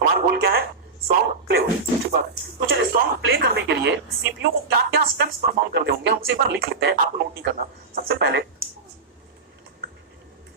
हमारा गोल क्या है? सॉन्ग प्ले हो जाए। ठीक बात है। तो चलिए सॉन्ग प्ले करने के लिए सीपीयू को क्या क्या स्टेप्स परफॉर्म करने होंगे हम उसे एक बार लिख लेते हैं, आपको नोट नहीं करना। सबसे पहले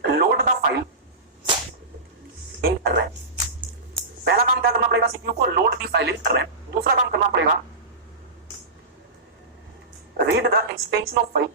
load the file in RAM. पहला काम क्या करना पड़ेगा सीपीयू को? Load the file in RAM. दूसरा काम करना पड़ेगा read the extension of file.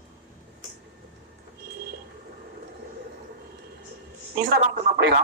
तीसरा काम करना पड़ेगा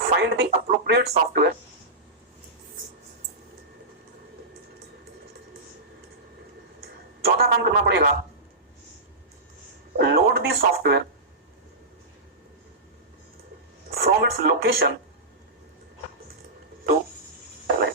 फाइंड द अप्रोप्रिएट सॉफ्टवेयर। चौथा काम करना पड़ेगा load the software from its location to RAM.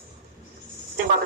ठीक बात है।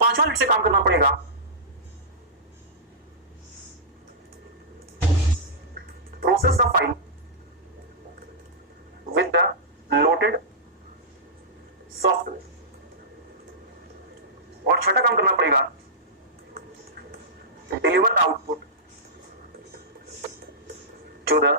पांचवा लिट से काम करना पड़ेगा process the file with the loaded software। और छठा काम करना पड़ेगा deliver the output to the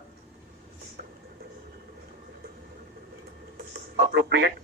appropriate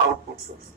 output source.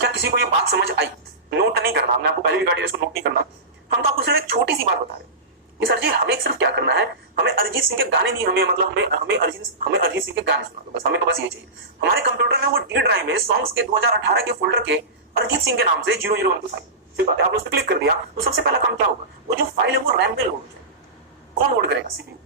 क्या किसी को ये बात समझ आई? नोट नहीं करना, हमने आपको पहले भी गाड़ी इसको नोट नहीं करना। हम तो आपको सिर्फ एक छोटी सी बात बता रहे हैं कि सर जी हमें सिर्फ क्या करना है, हमें अरिजीत सिंह के गाने नहीं, हमें मतलब हमें अरिजीत सिंह के गाने सुना दो बस, हमें तो बस ये चाहिए। हमारे कंप्यूटर में वो डी ड्राइव में सॉन्ग्स के 2018 के फोल्डर के अरिजीत सिंह के नाम से 00125। ठीक बात है। आपने उस पर क्लिक कर दिया तो सबसे पहला काम क्या होगा? वो जो फाइल है वो रैम में लोड हो जाएगी। कौन लोड करेगा? सीपीयू।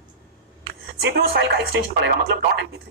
सीपीयू उस फाइल का एक्सटेंशन पड़ेगा, मतलब .mp3।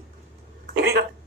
एग्री करते?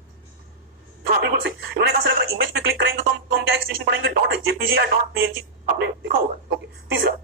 हाँ बिल्कुल सही। इन्होंने कहा सर अगर इमेज पे क्लिक करेंगे तो हम क्या एक्सटेंशन पढ़ेंगे? .jpg या .png। आपने देखा होगा। ओके। तीसरा,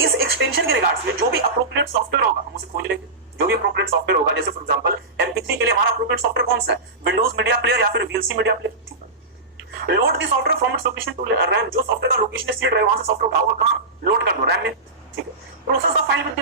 इस एक्सटेंशन के रिगार्ड्स में जो भी अप्रोप्रिएट सॉफ्टवेयर होगा हम उसे खोज लेंगे। जो भी अप्रोप्रिएट सॉफ्टवेयर होगा, जैसे फॉर एग्जांपल MP3 के लिए हमारा अप्रोप्रिएट सॉफ्टवेयर कौन सा है? विंडोज मीडिया प्लेयर या फिर VLC मीडिया प्लेयर। ठीक है। Load the software from its location to RAM. जो सॉफ्टवेयर का लोकेशन है सी ड्राइव, वहां से सॉफ्टवेयर उठाओ और कहां लोड कर दो? रैम में। ठीक है। Process the file with the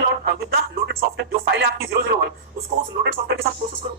loaded software. जो फाइल है आपकी 001 उसको उस लोडेड सॉफ्टवेयर के साथ प्रोसेस करो।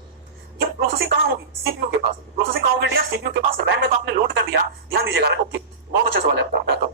ये प्रोसेसिंग कहां होगी? सीपीयू के पास। प्रोसेसिंग कहां होगी डियर? सीपीयू के पास। रैम में तो आपने लोड कर दिया। ध्यान दीजिएगा। ओके, बहुत अच्छा सवाल है आपका। तो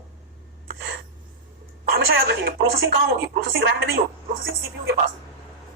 हमेशा याद रखेंगे प्रोसेसिंग कहां होगी? प्रोसेसिंग रैम में नहीं होगी, प्रोसेसिंग सीपीयू के पास।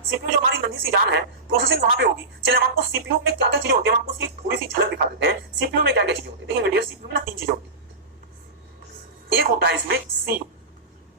सीपीयू जो हमारी नन्ही सी जान है, प्रोसेसिंग वहां पे होगी। चलिए हम आपको सीपीयू में क्या क्या चीजें होती है, हम आपको उसकी थोड़ी सी झलक दिखा देते हैं। सीपीयू में क्या क्या चीजें होती है देखिए डियर। सीपीयू में ना 3 चीजें होती है। एक होता है इसमें सीयू,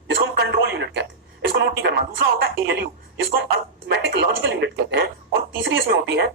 जिसको हम कंट्रोल यूनिट कहते हैं, इसको नोट नहीं करना। दूसरा होता है एएलयू, जिसको हम अरिथमेटिक लॉजिकल यूनिट कहते हैं। और तीसरी इसमें होती है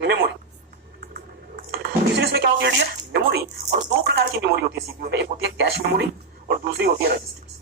मेमोरी। तीसरी इसमें क्या होती है डियर? मेमोरी। और 2 प्रकार की मेमोरी होती है सीपीयू में। एक होती है कैश मेमोरी और दूसरी होती है रजिस्टर्स।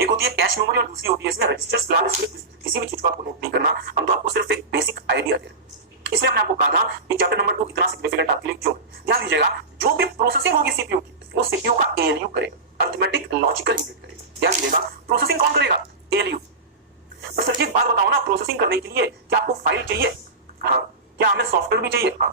एक होती है कैश मेमोरी और दूसरी होती है इसमें रजिस्टर्स। फिलहाल इसमें किसी भी चीज को आपको नोट नहीं करना, हम तो आपको सिर्फ एक बेसिक आइडिया दे रहे हैं। इसलिए हमने आपको कहा था कि चैप्टर नंबर 2 इतना सिग्निफिकेंट आपके लिए क्यों। ध्यान दीजिएगा, जो भी प्रोसेसिंग होगी सीपीयू की, वो सीपीयू का एएलयू करेगा, अरिथमेटिक लॉजिकल यूनिट करेगा। ध्यान दीजिएगा, प्रोसेसिंग कौन करेगा? एएलयू। पर सर जी एक बात बताओ ना, प्रोसेसिंग करने के लिए क्या आपको फाइल चाहिए? हाँ। क्या हमें सॉफ्टवेयर भी चाहिए? हाँ।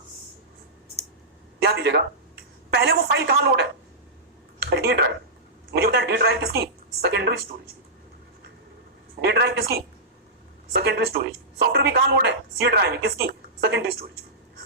ध्यान दीजिएगा, पहले वो फाइल कहां लोड है? D drive. मुझे बताया डी ड्राइव किसकी? Secondary storage. डी ड्राइव किसकी? Secondary storage. सॉफ्टवेयर भी कहां लोड है? सी ड्राइव में। किसकी? Secondary storage.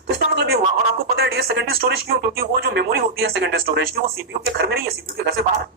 तो इसका मतलब ये हुआ, और आपको पता है डियर सेकेंडरी स्टोरेज क्यों? क्योंकि वो जो मेमोरी होती है सेकेंडरी स्टोरेज की, वो सीपीयू के घर में नहीं है, सीपीयू के घर से बाहर है।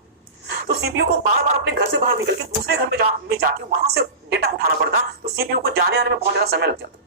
तो सीपीयू को बार-बार अपने घर से बाहर निकल के दूसरे घर में जाके वहां से डेटा उठाना पड़ता, तो सीपीयू को जाने आने में बहुत ज्यादा समय लग जाता।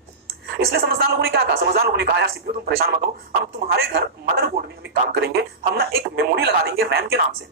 इसलिए समझदार लोगों ने क्या कहा, समझदार लोगों ने कहा यार सीपीयू तुम परेशान मत हो, हम तुम्हारे घर मदरबोर्ड में हम एक काम करेंगे, हम ना एक मेमोरी लगा देंगे रैम के नाम से।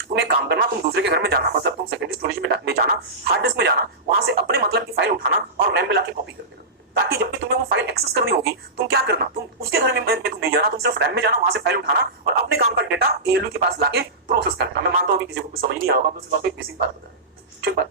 तुम एक काम करना, तुम दूसरे के घर में जाना, मतलब तुम सेकेंडरी स्टोरेज में जाना, हार्ड डिस्क में जाना, वहां से अपने मतलब की फाइल उठाना और रैम में लाके कॉपी कर देना, ताकि जब भी तुम्हें वो फाइल एक्सेस करनी होगी तुम क्या करना, तुम उसके घर में तुम नहीं जाना, तुम सिर्फ रैम में जाना, वहां से फाइल उठाना और अपने काम का डेटा एएलयू के पास लाके प्रोसेस करना। मैं मानता हूं किसी को कुछ समझ नहीं आ होगा, तो सिर्फ आपको एक बेसिक बात बता रहा, ठीक बात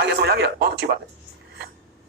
आगे समझ आ गया, बहुत अच्छी बात है।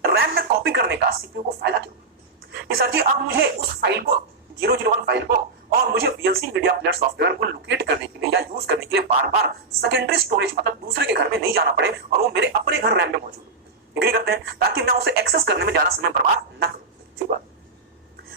रैम में कॉपी करने का सीपीयू को फायदा क्यों कि सर जी अब मुझे उस फाइल को 001 फाइल को और मुझे वीएलसी मीडिया प्लेयर सॉफ्टवेयर को लोकेट करने के लिए या यूज करने के लिए बार-बार सेकेंडरी स्टोरेज मतलब दूसरे के घर में नहीं जाना पड़े और वो मेरे अपने घर रैम में मौजूद हो। एग्री करते हैं, ताकि मैं उसे एक्सेस करने में ज्यादा समय बर्बाद न करूं, ठीक बात।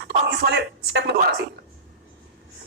तो अब इस वाले स्टेप में दोबारा सीखिएगा।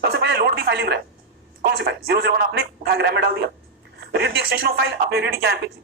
सबसे पहले लोड दी फाइलिंग रैम, कौन सी फाइल 001 आपने उठा के रैम में डाल दिया, read the extension of file आपने रीड किया MP3,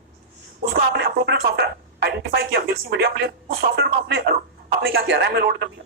उसको आपने अप्रोप्रिएट सॉफ्टवेयर आइडेंटिफाई किया वीएलसी मीडिया प्लेयर, उस सॉफ्टवेयर को आपने क्या किया रैम में लोड कर दिया,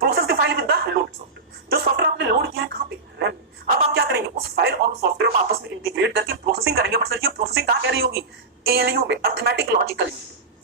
process the file with the load software, जो सॉफ्टवेयर आपने लोड किया है कहां पे रैम में। अब आप क्या करेंगे उस फाइल और उस सॉफ्टवेयर को आपस में इंटीग्रेट करके प्रोसेसिंग करेंगे, बट सर ये प्रोसेसिंग कहां कह रही होगी एएलयू में, अरिथमेटिक लॉजिकल,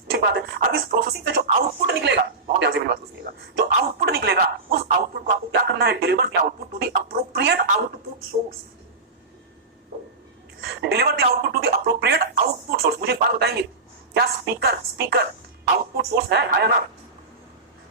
ठीक बात है। अब इस प्रोसेसिंग से जो आउटपुट निकलेगा, बहुत ध्यान से मेरी बात को सुनिएगा, जो आउटपुट निकलेगा उस आउटपुट को आपको क्या करना है, deliver the output to the appropriate output source, deliver the output to the appropriate output source. मुझे एक बात बताएंगे, क्या स्पीकर आउटपुट सोर्स है या ना,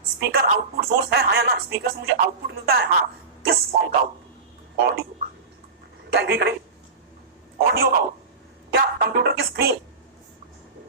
स्पीकर आउटपुट सोर्स है या ना, स्पीकर से मुझे आउटपुट मिलता है, हाँ, किस फॉर्म का आउटपुट, ऑडियो का, क्या एग्री करेंगे, ऑडियो का आउटपुट। क्या कंप्यूटर की स्क्रीन,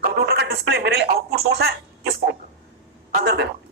कंप्यूटर का डिस्प्ले मेरे लिए आउटपुट सोर्स है, किस फॉर्म का, अदर देन ऑडियो।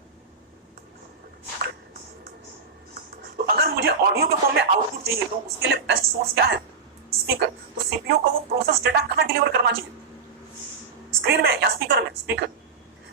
तो अगर मुझे ऑडियो के फॉर्म में आउटपुट चाहिए तो उसके लिए बेस्ट सोर्स क्या है, स्पीकर। तो सीपीयू को वो प्रोसेस डेटा कहां डिलीवर करना चाहिए, स्क्रीन में या स्पीकर में, स्पीकर।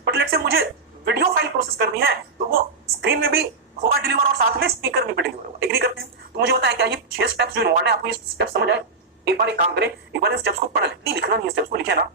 बट लेट्स से मुझे वीडियो फाइल प्रोसेस करनी है तो वो स्क्रीन में भी होगा डिलीवर और साथ में स्पीकर में भी डिलीवर होगा, एग्री करते हैं। तो मुझे बताएं क्या ये 6 स्टेप्स जो इन्वॉल्व है, आपको ये स्टेप्स समझ आए, एक बार एक काम करें, एक बार इन स्टेप्स को पढ़ लें, नहीं लिखना नहीं है, स्टेप्स को लिखे ना।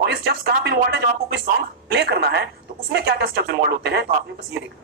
और ये स्टेप्स कहां पे इन्वॉल्व है, जब आपको कोई सॉन्ग प्ले करना है तो उसमें क्या क्या स्टेप्स इन्वॉल्व होते हैं, तो आपने बस ये देखना।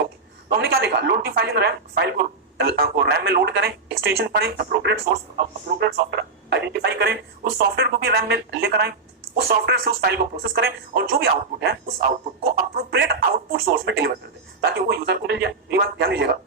ओके, तो हमने क्या देखा, load the file in RAM, file को रैम में लोड करें, एक्सटेंशन पढ़ें, appropriate source appropriate software identify करें, उस सॉफ्टवेयर को भी रैम में लेकर आएं, उस सॉफ्टवेयर से उस फाइल को प्रोसेस करें और जो भी आउटपुट है उस आउटपुट को अप्रोप्रिएट आउटपुट सोर्स में डिलीवर कर दें ताकि वो यूजर को मिल जाए। ये बात ध्यान दीजिएगा।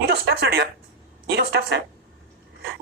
ये जो स्टेप्स है डियर, ये जो स्टेप्स है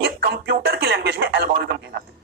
ये कंप्यूटर की लैंग्वेज में एल्गोरिथम कहलाते हैं।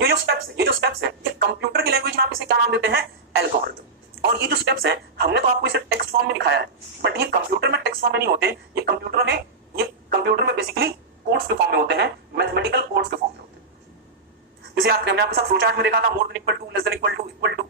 ये जो स्टेप्स है ये कंप्यूटर की लैंग्वेज में आप इसे क्या नाम देते हैं, एल्गोरिथम। और ये जो स्टेप्स हैं हमने तो आपको इसे टेक्स्ट फॉर्म में दिखाया है, बट ये कंप्यूटर में टेक्स्ट फॉर्म में नहीं होते, ये कंप्यूटर में बेसिकली कोड्स के फॉर्म में होते हैं, मैथमेटिकल कोड्स के फॉर्म में होते हैं। जैसे याद करें, हमने आपके साथ फ्लो चार्ट में देखा था, more than equal to, less than equal to,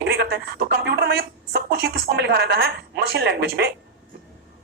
agree करते हैं। तो कंप्यूटर में ये सब कुछ ये किस फॉर्म में लिखा रहता है, मशीन लैंग्वेज में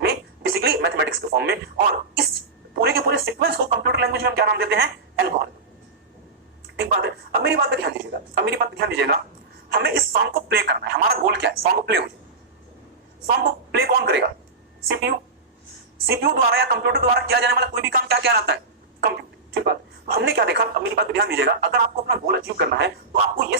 बेसिकली मैथमेटिक्स के फॉर्म में। और इस पूरे के पूरे सीक्वेंस को कंप्यूटर लैंग्वेज में हम क्या नाम देते हैं, एल्गोरिथम। ठीक बात है। अब मेरी बात पे ध्यान दीजिएगा, हमें इस सॉन्ग को प्ले करना है, हमारा गोल क्या है, सॉन्ग को प्ले हो जाए। सॉन्ग को प्ले कौन करेगा, सीपीयू द्वारा या कंप्यूटर द्वारा किया जाने वाला कोई भी काम क्या रहता है, कंप्यूटर। ठीक बात। तो हमने क्या देखा, अब मेरी बात पे ध्यान दीजिएगा, अगर आपको अपना गोल अचीव करना है तो आपको ये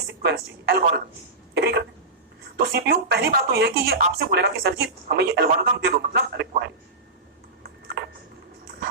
सीक्वेंस चाहिए, एल्गोरिथम। एग्री करते हैं। तो सीपीयू पहली बात तो ये है कि ये आपसे बोलेगा कि सर जी हमें ये एल्गोरिथम दे दो, मतलब रिक्वायर्ड,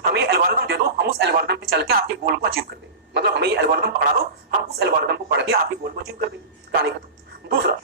हमें ये एल्गोरिथम दे दो, हम उस एल्गोरिथम पे चल के आपके गोल को अचीव कर देंगे। मतलब हमें ये एल्गोरिथम पकड़ा दो, हम उस एल्गोरिथम को पढ़ के आपके गोल को अचीव कर देंगे, कहानी खत्म। दूसरा,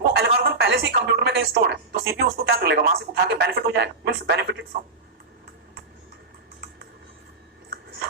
वो एल्गोरिथम पहले से ही कंप्यूटर में कहीं स्टोर है तो सीपीयू उसको क्या कर लेगा, वहां से उठा के बेनिफिट हो जाएगा, मींस बेनिफिटेड फ्रॉम।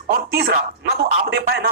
और तीसरा, ना तो आप दे पाए ना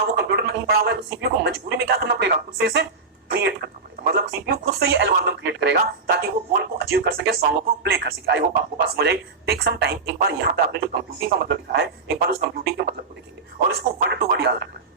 वो कंप्यूटर में कहीं पड़ा हुआ है, तो सीपीयू को मजबूरी में क्या करना पड़ेगा, खुद से इसे क्रिएट करना पड़ेगा। मतलब सीपीयू खुद से ये एल्गोरिथम क्रिएट करेगा ताकि वो गोल को अचीव कर सके, सॉन्ग को प्ले कर सके। आई होप आपको बात समझ आई। टेक सम टाइम, एक बार यहाँ पे आपने जो कंप्यूटिंग का मतलब लिखा है, एक बार उस कंप्यूटिंग के मतलब को देखेंगे और इसको वर्ड टू वर्ड याद रखना है।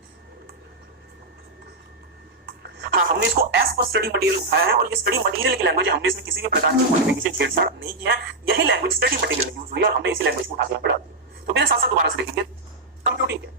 हाँ, हमने इसको एज पर स्टडी मटेरियल उठाया है और ये स्टडी मटेरियल की लैंग्वेज है, हमने इसमें किसी भी प्रकार की मॉडिफिकेशन छेड़छाड़ नहीं किया है। यही लैंग्वेज स्टडी मटेरियल में यूज हुई है और हमने इसी लैंग्वेज को उठाकर पढ़ा दिया। तो मेरे साथ साथ दोबारा से देखेंगे कंप्यूटिंग क्या।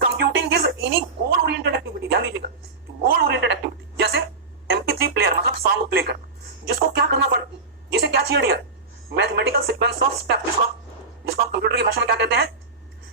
Computing is any goal oriented activity, ध्यान दीजिएगा, गोल ओरिएंटेड एक्टिविटी। जैसे MP3 प्लेयर मतलब सॉन्ग प्ले करना, जिसको क्या करना पड़ता, जिसे क्या चाहिए dear, mathematical sequence of step, जिसको कंप्यूटर की भाषा में क्या कहते हैं,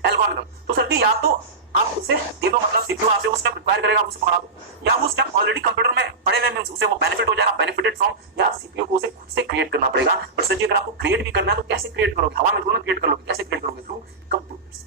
एल्गोरिथम। तो सर जी या तो आप उसे दे दो, मतलब सीपीयू आपसे वो स्टेप रिक्वायर करेगा, आप उसे पकड़ा दो, या वो स्टेप ऑलरेडी कंप्यूटर में पड़े हुए उसे वो बेनिफिट हो जाएगा, बेनिफिटेड फ्रॉम, या सीपीयू को उसे खुद से क्रिएट करना पड़ेगा। बट सर जी अगर आपको क्रिएट भी करना है तो कैसे क्रिएट करोगे? हवा में थोड़ा क्रिएट कर लोगे, कैसे क्रिएट करोगे? Through computers.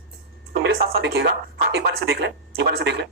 तो मेरे साथ साथ देखिएगा, हाँ एक बार इसे देख लें, एक बार इसे देख लें,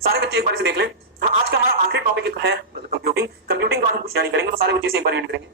सारे बच्चे एक बार इसे देख लें। हाँ आज का हमारा आखिरी टॉपिक है मतलब कंप्यूटिंग। कंप्यूटिंग का हम कुछ नहीं करेंगे, तो सारे बच्चे से एक बार रीड करेंगे,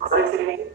सारे बच्चे लिखेंगे।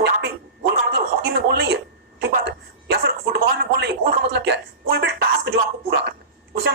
यहाँ पे गोल का मतलब हॉकी में गोल नहीं है, ठीक बात है, या फिर फुटबॉल में गोल नहीं है। गोल का मतलब क्या है? कोई भी टास्क जो आपको पूरा करना है उसे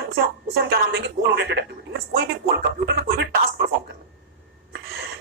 हम क्या नाम देंगे? गोल ओरिएंटेड एक्टिविटी। मींस कोई भी गोल, कंप्यूटर में कोई भी टास्क परफॉर्म करना है।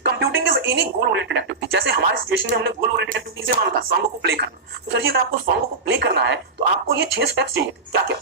Computing is any goal oriented activity. जैसे हमारे सिचुएशन में हमने गोल ओरिएंटेड एक्टिविटी से माना था सॉन्ग को प्ले करना। तो सर जी अगर आपको सॉन्ग को प्ले करना है तो आपको ये 6 स्टेप्स चाहिए। क्या क्या?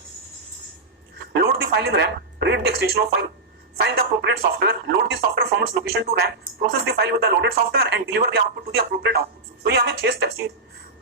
Load the file in RAM, read the extension of file, find the appropriate software, load the software from its location to RAM, process the file with the loaded software and deliver the output to the appropriate output. तो ये हमें 6 steps चाहिए।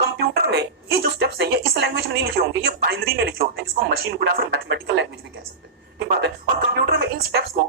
Computer में ये जो steps हैं ये इस लैंग्वेज में नहीं लिखे होंगे, ये बाइनरी में लिखे होते हैं, जिसको मशीन कोड या फिर मैथमेटिकल लैंग्वेज भी कह सकते हैं, ठीक बात है। और कंप्यूटर में इन स्टेप्स को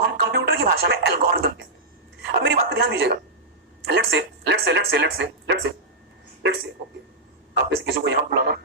हम कंप्यूटर की भाषा में एल्गोरिथम कहते हैं। अब मेरी बात पे ध्यान दीजिएगा। लेट्स से ओके, आप किसी को यहाँ बुलाना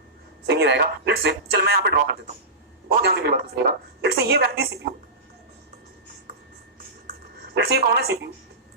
सही नहीं रहेगा। लेट्स से, चल मैं यहाँ पे ड्रॉ कर देता हूँ, बहुत ध्यान से मेरी बात को सुनिएगा। लेट्स से ये व्यक्ति सीपीयू, लेट्स से कौन है? सीपीयू।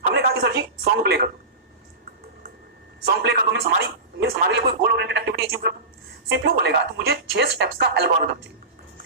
हमने कहा कि सर जी सॉन्ग प्ले कर दो, सॉन्ग प्ले कर दो, मींस हमारे लिए कोई गोल ओरिएंटेड एक्टिविटी अचीव कर दो। सीपीयू बोलेगा तो मुझे 6 स्टेप्स का एल्गोरिथम चाहिए,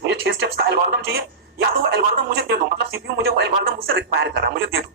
मुझे 6 स्टेप्स का एल्गोरिथम चाहिए, या तो वो एल्गोरिथम मुझे दे दो, मतलब सीपीयू मुझे वो एल्गोरिथम मुझसे रिक्वायर कर रहा है, मुझे दे दो,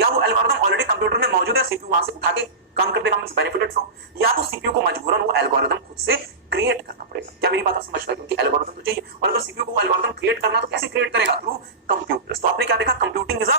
या वो एल्गोरिथम ऑलरेडी कंप्यूटर में मौजूद है, सीपीयू वहां से उठा के काम कर देगा, मींस बेनिफिटेड फ्रॉम, या तो सीपीयू को मजबूरन वो एल्गोरिथम खुद से क्रिएट करना पड़ेगा। क्या मेरी बात आप समझ रहे हैं? क्योंकि एल्गोरिथम तो चाहिए, और अगर सीपीयू को वो एल्गोरिथम क्रिएट करना तो कैसे क्रिएट करेगा? Through computers. तो आपने क्या देखा? कंप्यूटिंग इज अ,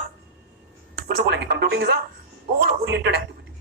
फिर से बोलेंगे, computing is a goal oriented activity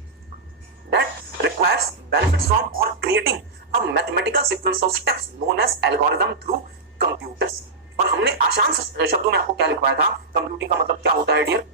that requires benefits from or creating a mathematical sequence of steps known as algorithm through computers. और हमने आसान शब्दों में आपको क्या लिखवाया था? कंप्यूटिंग का मतलब क्या होता है dear?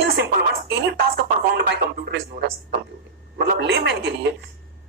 In simple words, any task performed by computer is known as computing. मतलब लेमैन के लिए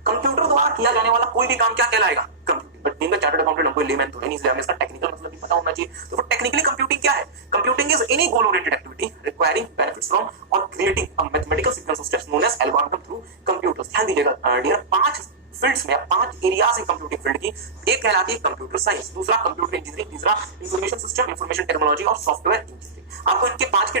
कंप्यूटर द्वारा किया जाने वाला कोई भी काम क्या कहलाएगा? Computing. But being a chartered accountant हम कोई लेमैन तो है नहीं, इसलिए हमें इसका टेक्निकल मतलब भी पता होना चाहिए। तो फिर टेक्निकली कंप्यूटिंग क्या है? Computing is any goal oriented activity requiring benefits from or creating a mathematical sequence of steps known as algorithm through computers. ध्यान दीजिएगा डियर, 5 फील्ड्स में 5 एरियाज है कंप्यूटिंग फील्ड की। एक कहलाती है कंप्यूटर साइंस, दूसरा कंप्यूटर इंजीनियरिंग, तीसरा इंफॉर्मेशन सिस्टम, इंफॉर्मेशन टेक्नोलॉजी और सॉफ्टवेयर इंजीनियरिंग। आपको इनके 5 के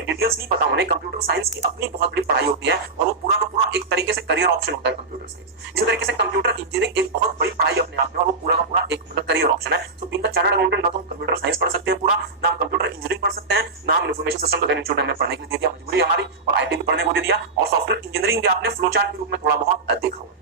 डिटेल्स नहीं पता होने। कंप्यूटर साइंस की अपनी बहुत बड़ी पढ़ाई होती है और वो पूरा का पूरा एक तरीके से करियर ऑप्शन होता है कंप्यूटर साइंस। इसी तरीके से कंप्यूटर इंजीनियरिंग एक बहुत बड़ी पढ़ाई अपने आप में, और वो पूरा का पूरा एक मतलब करियर ऑप्शन है। So being a chartered accountant ना तो हम कंप्यूटर साइंस पढ़ सकते हैं पूरा, ना हम कंप्यूटर इंजीनियरिंग पढ़ सकते हैं, ना हम इंफॉर्मेशन सिस्टम तो इंस्टीट्यूट में पढ़ने के लिए दे दिया, मजबूरी हमारी, और आईटी भी पढ़ने को दे दिया, और सॉफ्टवेयर इंजीनियरिंग भी आपने फ्लो चार्ट के रूप में थोड़ा बहुत देखा हुआ है।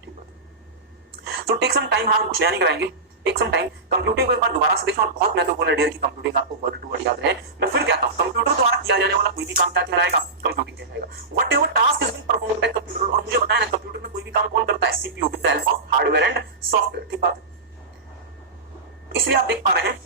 तो टेक सम टाइम, हम कुछ नया नहीं कराएंगे, टेक सम टाइम। कंप्यूटिंग को एक बार दोबारा से देखें, और बहुत महत्वपूर्ण है डियर की कंप्यूटिंग आपको वर्ड टू वर्ड याद रहे। मैं फिर कहता हूं, कंप्यूटर द्वारा किया जाने वाला कोई भी काम क्या कहलाएगा? कंप्यूटिंग कहलाएगा। Whatever task is being performed by computer, और मुझे बताया ना कंप्यूटर में कोई भी काम कौन करता है? CPU with the help of hardware and software, ठीक बात है। इसलिए आप देख पा रहे हैं,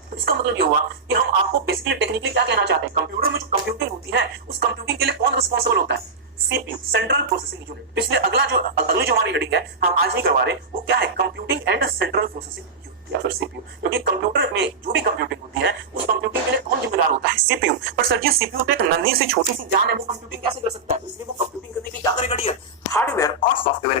तो इसका मतलब ये हुआ कि हम आपको बेसिकली टेक्निकली क्या कहना चाहते हैं? कंप्यूटर में जो कंप्यूटिंग होती है उस कंप्यूटिंग के लिए कौन रिस्पांसिबल होता है? CPU, central processing unit. इसलिए अगली जो हमारी हेडिंग है, हम आज नहीं करवा रहे, वो क्या है? Computing and central processing unit या फिर सीपीयू। क्योंकि कंप्यूटर में जो भी कंप्यूटिंग होती है उस कंप्यूटिंग के लिए कौन जिम्मेदार होता है? सीपीयू। पर सर जी सीपीयू तो एक नन्ही सी छोटी सी जान है, वो कंप्यूटिंग कैसे कर सकता है? इसलिए वो कंप्यूटिंग करने के लिए क्या करेगा डियर? हार्डवेयर और सॉफ्टवेयर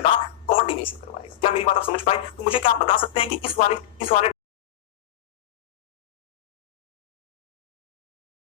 का कोऑर्डिनेशन करवाएगा। क्या मेरी बात आप समझ पाए? तो मुझे क्या आप बता सकते हैं कि इस वाले